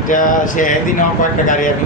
এটা সে একদিন কয়েকটা গাড়ি আমি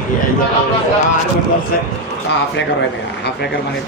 হাফ রেকার হয় না, হাফ রেকার মানে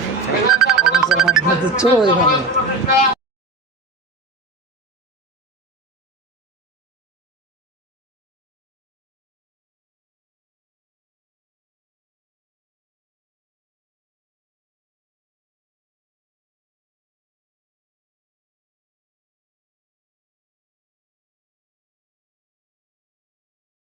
চলো এখানে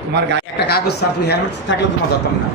তোমার গায়ে একটা কাগজ ছাড়া তুই হেলমেট থাকলে তোমার যেতাম না।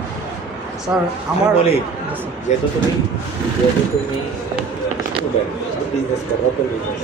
স্যার আমার আমার বলি যেহেতু তুমি স্টুডেন্ট বিজনেস করো, তো বিজনেস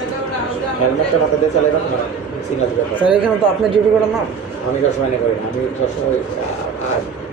হেলমেটটা মাথা দিয়ে চালাইলাম না, সিগনাল ব্যাপার। স্যার এখানে তো আপনি ডিউটি করেন না। আমি সবসময় করি না, আমি সবসময়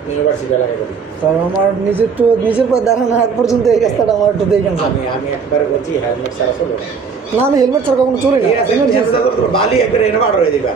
ইউনিভার্সিটি এলাকায় করি। স্যার আমার নিজের পর দাঁড়ানো হাত পর্যন্ত এই রাস্তাটা আমার একটু দেখেন স্যার। আমি একবারে বলছি হেলমেট ছাড়া চলবে না। না আমি হেলমেট ছাড়া কখনো চলি না। বালি একবারে এনে পাউডার হয়ে যাবে,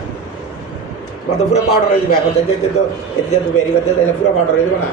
তোমার তো পুরো পাউডার হয়ে যাবে। এখন দেখতে তো এতে তো বেরিয়ে তাহলে পুরো পাউডার হয়ে যাবে না।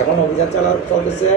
এখন অভিযান চলতেছে।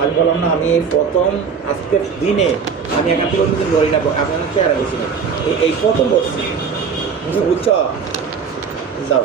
আমি বললাম না, আমি এই প্রথম আজকের দিনে আমি এখান থেকে অন্য লড়ি না, আপনার চেহারা বেশি না, এই প্রথম বলছি, বুঝছো? যাও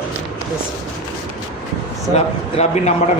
রাব্বির নাম্বারটা